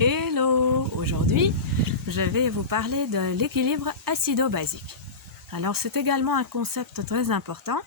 Hello! Aujourd'hui, je vais vous parler de l'équilibre acido-basique. Alors, c'est également un concept très important,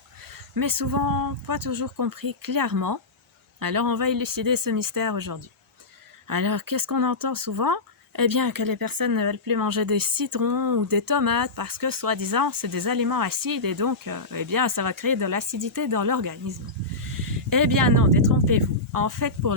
mais souvent pas toujours compris clairement. Alors, on va élucider ce mystère aujourd'hui. Alors, qu'est-ce qu'on entend souvent? Eh bien, que les personnes ne veulent plus manger des citrons ou des tomates parce que, soi-disant, c'est des aliments acides et donc, eh bien, ça va créer de l'acidité dans l'organisme. Eh bien non, détrompez-vous. En fait, pour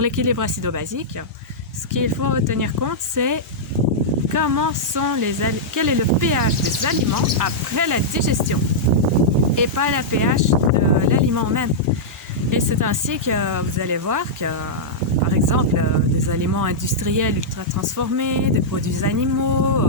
l'équilibre acido-basique, ce qu'il faut tenir compte, c'est quel est le pH des aliments après la digestion et pas la pH de l'aliment même. Et c'est ainsi que vous allez voir que, par exemple, des aliments industriels ultra transformés, des produits animaux,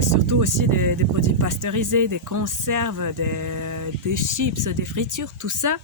surtout aussi des produits pasteurisés, des conserves, des chips, des fritures, tout ça,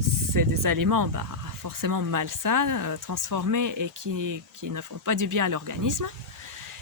c'est des aliments forcément malsains, transformés et qui ne font pas du bien à l'organisme.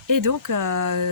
Et donc,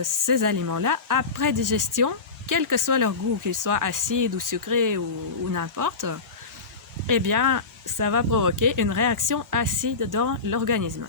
ces aliments-là, après digestion, quel que soit leur goût, qu'ils soient acides ou sucrés ou n'importe, eh bien, ça va provoquer une réaction acide dans l'organisme.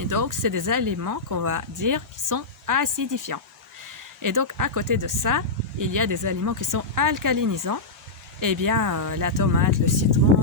Et donc, c'est des aliments qu'on va dire qui sont acidifiants. Et donc, à côté de ça, il y a des aliments qui sont alcalinisants. Eh bien, la tomate, le citron,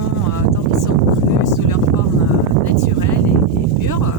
tant qu'ils sont crus sous leur forme naturelle et pure,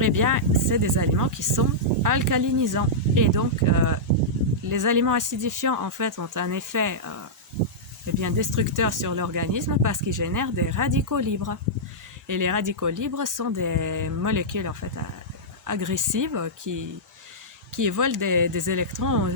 eh bien, c'est des aliments qui sont alcalinisants. Et donc, les aliments acidifiants, en fait, ont un effet destructeur sur l'organisme parce qu'ils génèrent des radicaux libres. Et les radicaux libres sont des molécules, en fait, agressives qui volent des électrons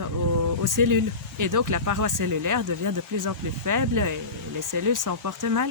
aux cellules. Et donc, la paroi cellulaire devient de plus en plus faible et les cellules s'en portent mal.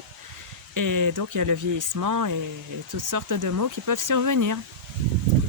Et donc, il y a le vieillissement et toutes sortes de maux qui peuvent survenir.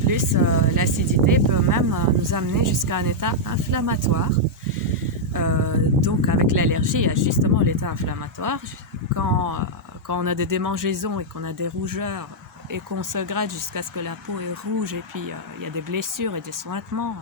Plus, l'acidité peut même nous amener jusqu'à un état inflammatoire. Donc, avec l'allergie, il y a justement l'état inflammatoire. Quand on a des démangeaisons et qu'on a des rougeurs et qu'on se gratte jusqu'à ce que la peau est rouge et puis il y a des blessures et des sointements,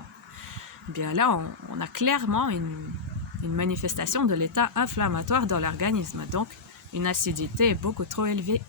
bien là, on a clairement une manifestation de l'état inflammatoire dans l'organisme. Donc, une acidité beaucoup trop élevée.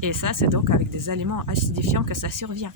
Et ça, c'est donc avec des aliments acidifiants que ça survient.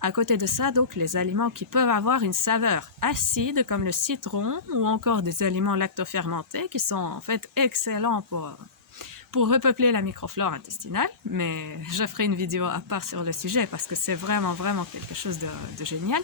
À côté de ça, donc, les aliments qui peuvent avoir une saveur acide, comme le citron, ou encore des aliments lactofermentés, qui sont en fait excellents pour repeupler la microflore intestinale. Mais je ferai une vidéo à part sur le sujet, parce que c'est vraiment quelque chose de génial.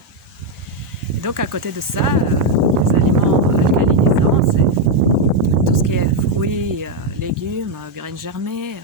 Et donc, à côté de ça, les aliments alcalinisants, c'est tout ce qui est fruits, légumes, graines germées,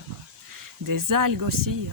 des algues aussi.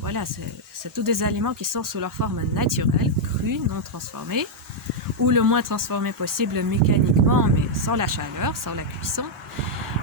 Voilà, c'est tous des aliments qui sont sous leur forme naturelle, crus, non transformés, ou le moins transformés possible mécaniquement, mais sans la chaleur, sans la cuisson.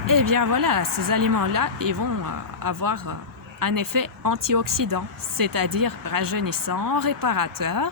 Et bien voilà, ces aliments-là, ils vont avoir un effet antioxydant, c'est-à-dire rajeunissant, réparateur.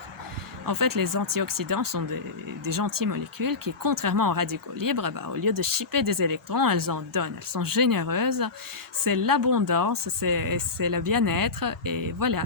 En fait, les antioxydants sont des gentilles molécules qui, contrairement aux radicaux libres, au lieu de chipper des électrons, elles en donnent. Elles sont généreuses, c'est l'abondance, c'est le bien-être, et voilà.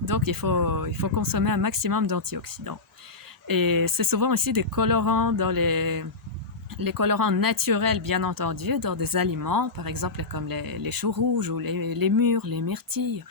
Donc, il faut consommer un maximum d'antioxydants. Et c'est souvent aussi des colorants dans les colorants naturels, bien entendu, dans des aliments, par exemple comme les choux rouges ou les mûres, les myrtilles.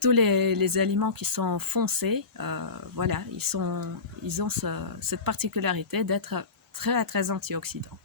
Tous les aliments qui sont foncés, voilà, ils ont cette particularité d'être très antioxydants.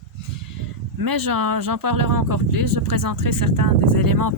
Mais j'en parlerai encore plus. Je présenterai certains des aliments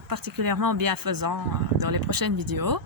particulièrement bienfaisants dans les prochaines vidéos.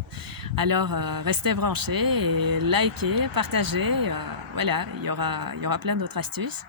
Alors, restez branchés et likez, partagez. Voilà, il y aura plein d'autres astuces.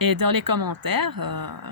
Et dans les commentaires,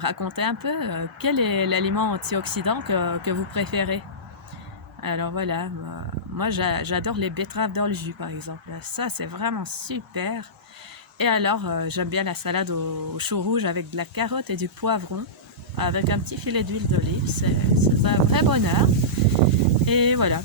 racontez un peu quel est l'aliment antioxydant que vous préférez. Alors voilà, moi j'adore les betteraves dans le jus par exemple. Ça, c'est vraiment super. Et alors, j'aime bien la salade aux choux rouges avec de la carotte et du poivron, avec un petit filet d'huile d'olive. C'est un vrai bonheur. Et voilà,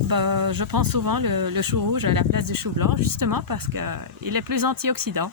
je prends souvent le chou rouge à la place du chou blanc, justement parce qu'il est plus antioxydant.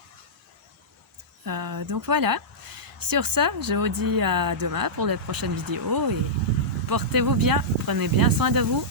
Donc voilà, sur ça, je vous dis à demain pour les prochaines vidéos. Et portez-vous bien, prenez bien soin de vous.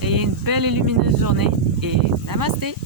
Et une belle et lumineuse journée. Et namasté!